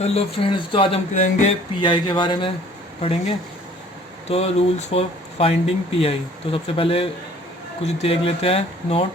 Hello friends, तो आज हम करेंगे पीआई के बारे में पढ़ेंगे। तो रूल्स फॉर फाइंडिंग पीआई। तो सबसे पहले कुछ देख लेते हैं नोट।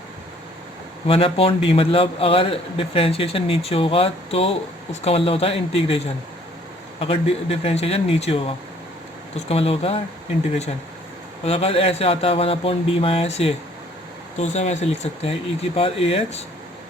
1/d मतलब अगर डिफ्रेंशिएशन नीचे होगा तो उसका मतलब होता है इंटीग्रेशन। अगर डिफ्रेंशिएशन नीचे होगा तो उसका मतलब होता है इंटीग्रेशन। और अगर ऐसे आता है 1/d-a, तो उसे हम ऐसे लिख सकते हैं e⁻ax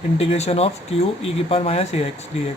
integration of q e⁻ax dx।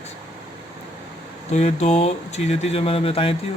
तो ये दो चीज़ें थी जो मैंने बताई थी।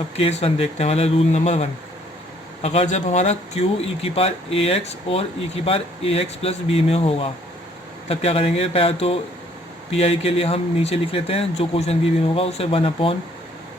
अब केस 1 देखते हैं, मतलब रूल नंबर 1। अगर जब हमारा q e⁻ax और e⁻ax प्लस b में होगा तब क्या करेंगे। पहले तो पी आई के लिए हम नीचे लिख लेते हैं, जो क्वेश्चन की भी होगा उसे 1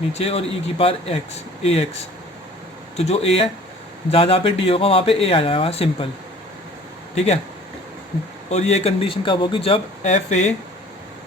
नीचे और e⁻ax। तो जो a है ज़्यादा पे d होगा वहाँ पे a आ जाएगा, सिंपल। ठीक है। और ये कंडीशन कब होगी, जब F A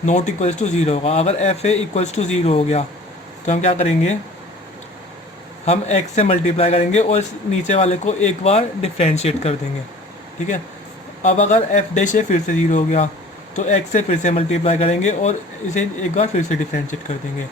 not equals to zero होगा। अगर F A equals to zero हो गया तो हम क्या करेंगे, हम x से मल्टीप्लाई करेंगे और इस नीचे वाले को एक बार डिफ्रेंशिएट कर देंगे। ठीक है। अब अगर एफ डैश ए फिर से ज़ीरो हो गया तो x से फिर से मल्टीप्लाई करेंगे और इसे एक बार फिर से डिफ्रेंशिएट कर देंगे।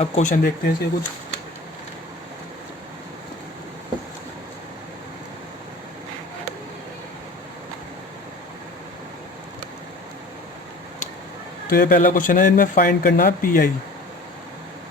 अब क्वेश्चन देखते हैं इसके कुछ। तो ये पहला क्वेश्चन है, इनमें फाइंड करना है पी आई।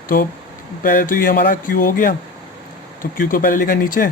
तो पहले तो ये हमारा q हो गया, तो q को पहले लिखा नीचे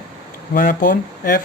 1/f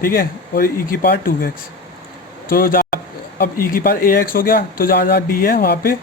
ठीक है, और e⁻2x। तो अब e⁻ax हो गया तो जहाँ जहाँ d है वहाँ पे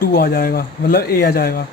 2 आ जाएगा, मतलब a आ जाएगा।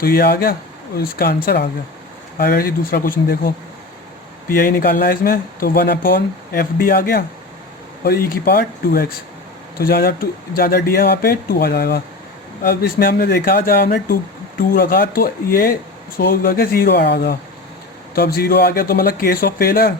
तो ये आ गया और इसका आंसर आ गया। अब वैसे दूसरा क्वेश्चन देखो, पी आई निकालना है इसमें। तो 1/fd आ गया और e⁻2x। तो जहाँ जहाँ डी है वहाँ पे 2 आ जाएगा। अब इसमें हमने देखा जब हमने 2 रखा तो ये सोल्व करके 0 आ रहा था। तो अब 0 आ गया तो मतलब केस ऑफ फेलर।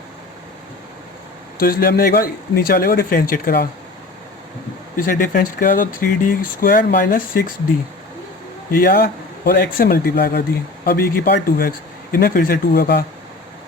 तो इसलिए हमने एक बार नीचे वाले को डिफ्रेंशिएट करा। इसे डिफ्रेंशिएट करा तो 3d² - 6d या और x से मल्टीप्लाई कर दी। अब e⁻2x, इनमें फिर से 2 रखा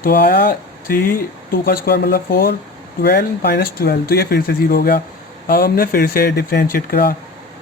तो आया 3, 2 का स्क्वायर मतलब 4, 12 - 12। तो ये फिर से 0 हो गया। अब हमने फिर से डिफ्रेंशिएट करा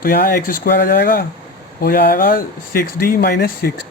तो यहाँ x² आ जाएगा, हो जाएगा 6d - 6।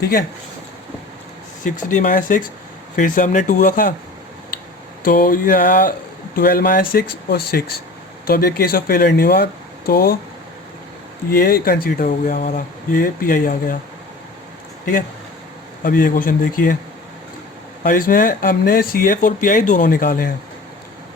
ठीक है, 6d - 6। फिर से हमने 2 रखा तो ये आया 12 - 6 और 6। तो अब ये केस ऑफ फेलर नहीं हुआ, तो ये कंसीडर हो गया हमारा, ये पी आई आ गया। ठीक है। अब ये क्वेश्चन देखिए, और इसमें हमने सी एफ और पी आई दोनों निकाले हैं।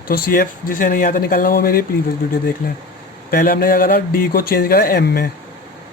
तो सी एफ जिसे नहीं आता निकालना वो मेरी प्रीवियस वीडियो देख लें। पहले हमने क्या करा, डी को चेंज करा एम में।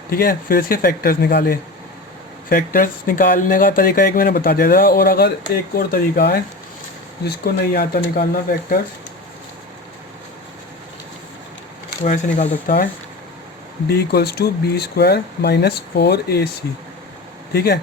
ठीक है, फिर इसके फैक्टर्स निकाले। फैक्टर्स निकालने का तरीका एक मैंने बता दिया था, और अगर एक और तरीका है जिसको नहीं आता निकालना फैक्टर्स, वो ऐसे निकाल सकता है d = b² - 4ac। ठीक है,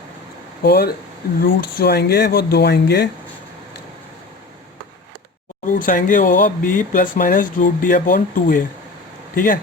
और रूट्स जो आएंगे वो 2 आएंगे। रूट्स आएंगे वो होगा b ± √d/2a। ठीक है।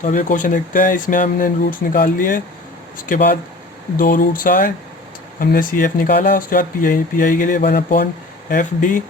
तो अब ये क्वेश्चन देखते हैं, इसमें हमने रूट्स निकाल लिए। उसके बाद 2 रूट्स आए, हमने सी एफ निकाला। उसके बाद पी आई के लिए 1/fd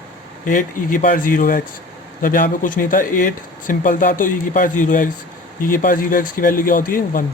8e⁻0x। जब यहाँ पे कुछ नहीं था, 8 सिंपल था, तो e⁻0x की वैल्यू क्या होती है 1।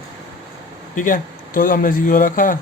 ठीक है, तो हमने 0 रखा,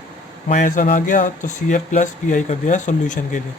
-1 आ गया, तो C F plus P I कर दिया सोल्यूशन के लिए।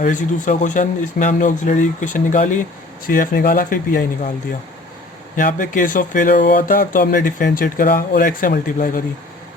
अब इसी दूसरा क्वेश्चन, इसमें हमने ऑक्सिलरी इक्वेशन निकाली, सी एफ निकाला, फिर पी आई निकाल दिया। यहाँ पे केस ऑफ फेलर हुआ था तो हमने डिफ्रेंशिएट करा और x से मल्टीप्लाई करी।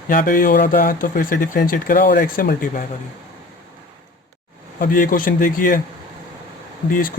यहाँ पे भी हो रहा था तो फिर से डिफ्रेंशिएट करा और x से मल्टीप्लाई करी। अब ये क्वेश्चन देखिए, d² +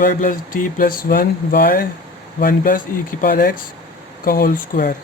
t + 1 y 1 + e⁻x का होल स्क्वायर।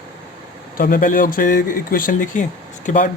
तो हमने पहले ऑक्सिलरी इक्वेशन लिखी, उसके बाद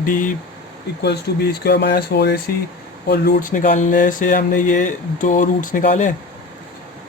d = b² - 4ac, और रूट्स निकालने से हमने ये 2 रूट्स निकाले।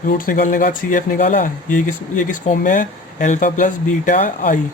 रूट्स निकालने के बाद सी एफ निकाला। ये किस फॉर्म में है, अल्फ़ा प्लस बीटा आई,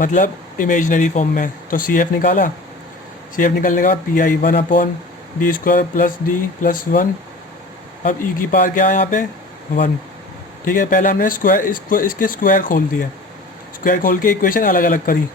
मतलब इमेजनरी फॉर्म में। तो सी एफ निकाला। सी एफ निकालने के बाद पी आई 1/d² + d + 1। अब ई की पावर क्या है यहाँ पे 1। ठीक है, पहले हमने इसके स्क्वायर खोल दिए। स्क्वायर खोल के इक्वेशन अलग अलग करी।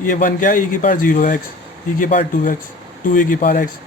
ये 1 क्या है, e⁻0x, e⁻2x, 2e⁻x।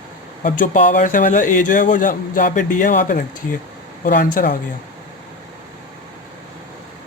अब जो पावर से मतलब ए जो है वो जहाँ पे डी है वहाँ पे रखी है, और आंसर आ गया।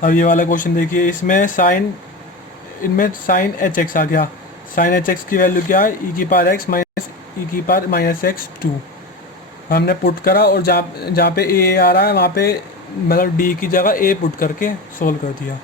अब ये वाला क्वेश्चन देखिए, इसमें साइन, इनमें साइन एच एक्स आ गया। साइन एच एक्स की वैल्यू क्या है, ई की पावर एक्स माइनस ई की पावर माइनस एक्स टू। हमने पुट करा और जहाँ जहाँ पे ए आ रहा है वहाँ पे मतलब डी की जगह ए पुट करके सोल्व कर दिया।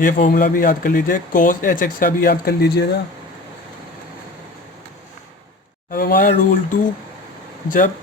ये फॉर्मूला भी याद कर लीजिए, कोस एच एक्स का भी याद कर लीजिएगा। अब हमारा रूल 2, जब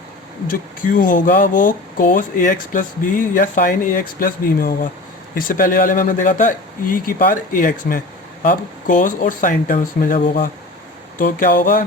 जो Q होगा वो कोस ए एक्स प्लस बी या साइन ए एक्स प्लस बी में होगा। इससे पहले वाले में हमने देखा था ई की पावर ए एक्स में, अब कोस और साइन टर्म्स में जब होगा तो क्या होगा,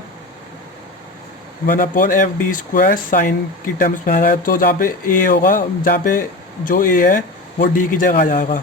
1/f d² साइन की टर्म्स में आ रहा है। तो जहाँ पे ए होगा, जहाँ पे जो ए है वो डी की जगह आ जाएगा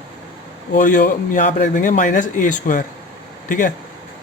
और यहाँ पे रख देंगे -a²। ठीक है,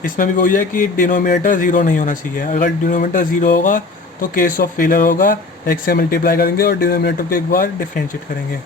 इसमें भी वही है कि डिनोमिनेटर ज़ीरो नहीं होना चाहिए। अगर डिनोमिनेटर ज़ीरो होगा तो केस ऑफ फेलियर होगा, एक्स से मल्टीप्लाई करेंगे और डिनोमिनेटर को एक बार डिफ्रेंशिएट करेंगे।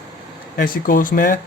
ऐसी कोर्स में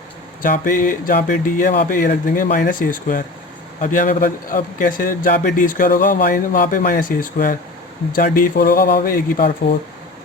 जहाँ पे डी है वहाँ पे ए रख देंगे -a²। अभी हमें पता, अब कैसे, जहाँ पे d² होगा वहाँ पे -a², जहाँ d4 होगा वहाँ पे a की पावर 4,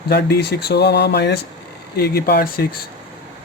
जहाँ d6 होगा वहाँ -a की पावर 6,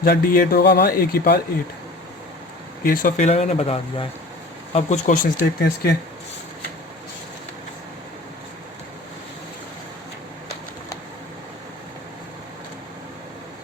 जहाँ d8 होगा वहाँ a की पावर 8। केस ऑफ फेलियर मैंने बता दिया है। अब कुछ क्वेश्चंस देखते हैं इसके।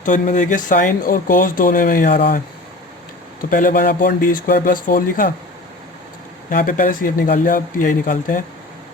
तो इनमें देखिए साइन और कोस दोनों में ही आ रहा है। तो पहले 1/d² + 4 लिखा, यहाँ पे पहले सी एफ निकाल लिया, अब पी आई निकालते हैं।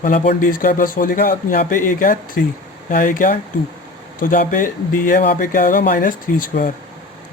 1/d² + 4 लिखा, अब यहाँ पे ए क्या है 3, यहाँ ए क्या है 2। तो जहाँ पे डी है वहाँ पे क्या होगा -3²,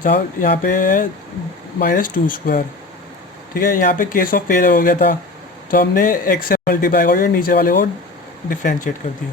जहाँ यहाँ पे -2²। ठीक है, यहाँ पे केस ऑफ फेलियर हो गया था तो हमने एक्स से मल्टीप्लाई कर दिया, नीचे वाले को डिफ्रेंशिएट कर दिया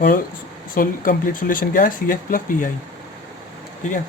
और कंप्लीट सोल्यूशन क्या है CF + PI। ठीक है,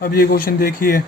अब ये क्वेश्चन देखिए,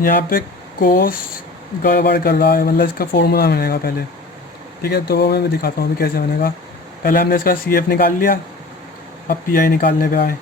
यहाँ पे कोस गड़बड़ कर रहा है, मतलब इसका फॉर्मूला बनेगा पहले। ठीक है, तो वो मैं दिखाता हूँ अभी कैसे बनेगा। पहले हमने इसका CF निकाल लिया, अब PI निकालने पे आए।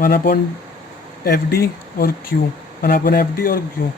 1/FD और Q, 1/FD और Q।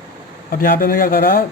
अब यहाँ पे हमने क्या करा,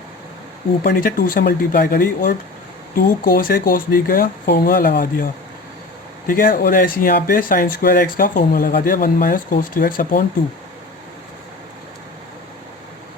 ऊपर नीचे 2 से मल्टीप्लाई करी और 2 कोस ए कोस बी का फॉर्मूला लगा दिया। ठीक है, और ऐसे यहाँ पे sin² x का फॉर्मूला लगा दिया, 1 - cos 2x/2।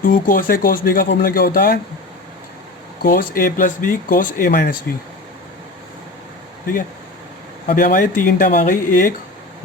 2 कोस ए कोस बी का फॉर्मूला क्या होता है, cos a + b cos a - b। ठीक है, अभी हमारी 3 टर्म आ गई, 1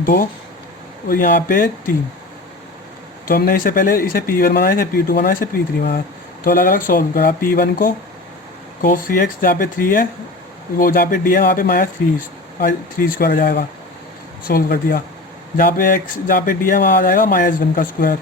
2 और यहाँ पे 3। तो हमने इसे पहले इसे P1 बनाया, इसे P2 बनाया, इसे P3 बनाया। तो अलग अलग सॉल्व करा। P1 को cos 3x जहाँ पे 3 है, वो जहाँ पे d है वहाँ पे -3² आ जाएगा, सोल्व कर दिया। जहाँ पे d है वहाँ आ जाएगा -1 का स्क्वायर।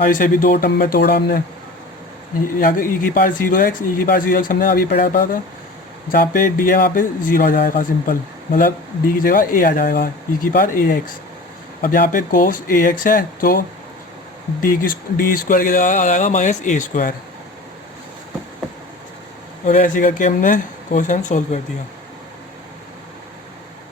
और इसे भी 2 टर्म में तोड़ा हमने। यहाँ पे e की पावर 0x हमने अभी पढ़ा था, जहाँ पे d है वहाँ पे 0 आ जाएगा सिंपल, मतलब d की जगह a आ जाएगा, e की पावर ax। अब यहाँ पे cos ax है तो d² की जगह आ जाएगा -a²। और ऐसे करके हमने क्वेश्चन सोल्व कर दिया।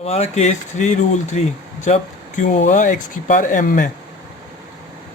हमारा केस 3 रूल 3, जब Q होगा x की पावर m में।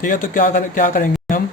ठीक है, तो क्या करेंगे हम,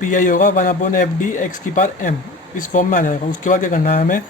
PI होगा 1/FD x की पावर m, इस फॉर्म में आ जाएगा। उसके बाद क्या करना है हमें,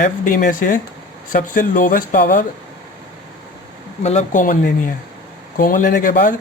FD में से सबसे लोवेस्ट पावर मतलब कॉमन लेनी है। कॉमन लेने के बाद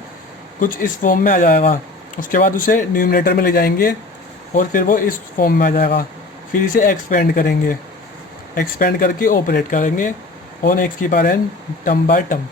कुछ इस फॉर्म में आ जाएगा, उसके बाद उसे न्यूमरेटर में ले जाएंगे और फिर वो इस फॉर्म में आ जाएगा। फिर इसे एक्सपेंड करेंगे, एक्सपेंड करके ऑपरेट करेंगे ऑन x की power n term by term.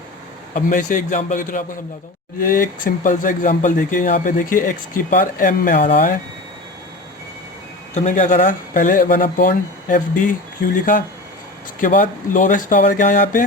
अब मैं इसे एग्जांपल के थ्रू आपको समझाता हूँ। ये एक सिंपल सा एग्जांपल देखिए, यहाँ पे देखिए x की पावर m में आ रहा है। तो मैं क्या करा, पहले 1/FD Q लिखा, उसके बाद लोवेस्ट पावर क्या है यहाँ पे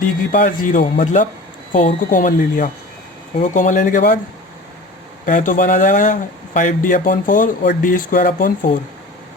d की पावर 0, मतलब 4 को कॉमन ले लिया। 4 को कॉमन लेने के बाद पहले तो 1 आ जाएगा यहाँ, 5d/4 और d²/4।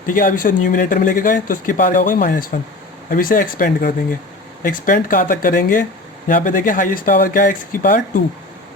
ठीक है, अब इसे न्यूमिनेटर में लेके गए तो इसकी पावर क्या हो गई -1। अब इसे एक्सपेंड कर देंगे। एक्सपेंड कहाँ तक करेंगे, यहाँ पे देखिए हाईएस्ट पावर क्या है x की पावर 2,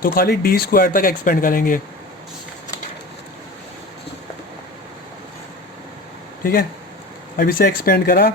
तो खाली d² तक एक्सपेंड करेंगे। ठीक है, अब इसे एक्सपेंड करा,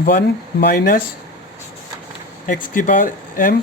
1 - x की पावर m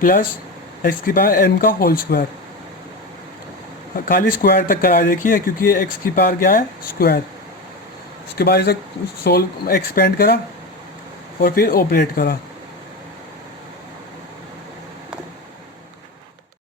प्लस x की पावर n का होल स्क्वायर। खाली स्क्वायर तक करा देखिए, क्योंकि x की पावर क्या है स्क्वायर। उसके बाद इसे सोल्व एक्सपेंड करा और फिर ऑपरेट करा।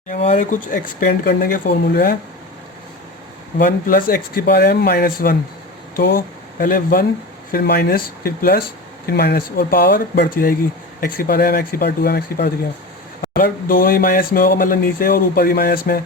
ये हमारे कुछ एक्सपेंड करने के फॉर्मूले हैं। 1 प्लस एक्स की पावर m माइनस 1, तो पहले 1 फिर माइनस फिर प्लस फिर माइनस और पावर बढ़ती जाएगी। एक्स की पावर m, एक्स की पावर 2m, एक्स की पावर 3m। अगर दोनों ही माइनस में होगा, मतलब नीचे और ऊपर भी माइनस में,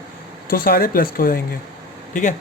तो सारे प्लस के हो जाएंगे। ठीक है,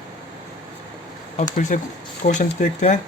अब फिर से क्वेश्चन देखते हैं।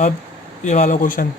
अब ये वाला क्वेश्चन,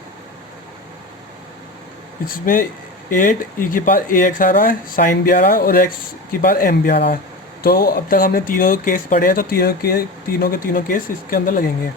इसमें 8 ई की पावर ए एक्स आ रहा है, साइन भी आ रहा है और एक्स की पावर एम भी आ रहा है। तो अब तक हमने तीनों केस पढ़े हैं, तो तीनों केस इसके अंदर लगेंगे।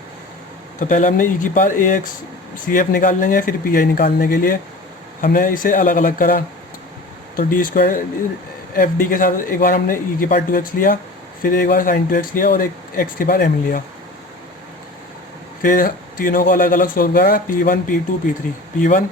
तो पहले हमने ई की पावर ए एक्स सी एफ निकाल लेंगे, फिर पी आई निकालने के लिए हमने इसे अलग अलग करा। तो डी स्क्वायर एफ डी के साथ एक बार हमने ई की पावर 2x लिया, फिर एक बार साइन 2x लिया और एक एक्स की पावर एम लिया। फिर तीनों को अलग अलग सोल्व करा, P1 P2 P3। P1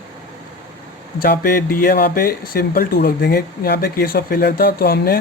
जहाँ पे डी है वहाँ पे सिंपल 2 रख देंगे। यहाँ पे केस ऑफ फेलर था तो हमने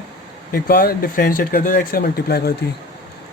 एक बार डिफ्रेंशिएट कर दिया, एक्स से मल्टीप्लाई कर दी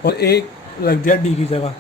और एक रख दिया डी की जगह।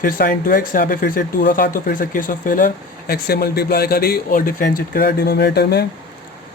फिर साइन 2x, यहाँ पे फिर से 2 रखा तो फिर से केस ऑफ फेलर, एक्स से मल्टीप्लाई करी और डिफ्रेंशिएट करा डिनोमिनेटर में।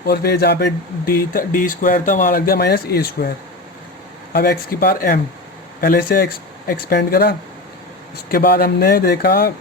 और फिर जहाँ पे डी स्क्वायर था वहाँ लग गया माइनस ए स्क्वायर। अब एक्स की पावर एम पहले से एक्सपेंड करा, उसके बाद हमने देखा,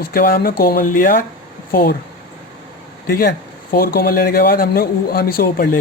उसके बाद हमने कॉमन लिया 4। ठीक है, 4 कॉमन लेने के बाद हम इसे ऊपर ले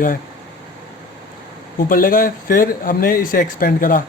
गए, फिर हमने इसे एक्सपेंड करा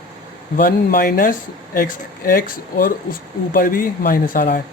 1 माइनस एक्स और उस ऊपर भी माइनस आ रहा है,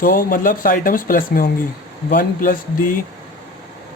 तो मतलब सारी टर्म्स प्लस में होंगी। 1 प्लस डी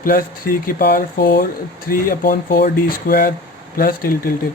प्लस 3 की power 4 3/4 D square plus till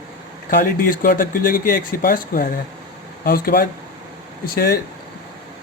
खाली डी स्क्वायर तक के लिए क्योंकि एक्स की पावर स्क्वायर है। और उसके बाद इसे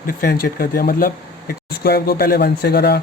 डिफ्रेंशिएट कर दिया, मतलब एक्स स्क्वायर को पहले 1 से करा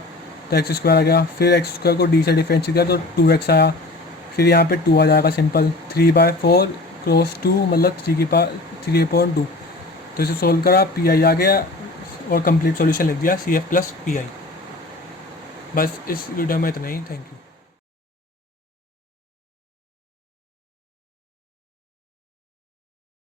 तो एक्स स्क्वायर आ गया, फिर एक्स स्क्वायर को डी से डिफ्रेंशिएट किया तो 2x आया, फिर यहाँ पे 2 आ जाएगा सिंपल। 3/4 क्रॉस 2 मतलब 3 की पावर 3/2। तो इसे सोल्व करा, पी आई आ गया और कंप्लीट सॉल्यूशन लिख दिया CF प्लस PI। बस इस वीडियो में इतना ही, थैंक यू।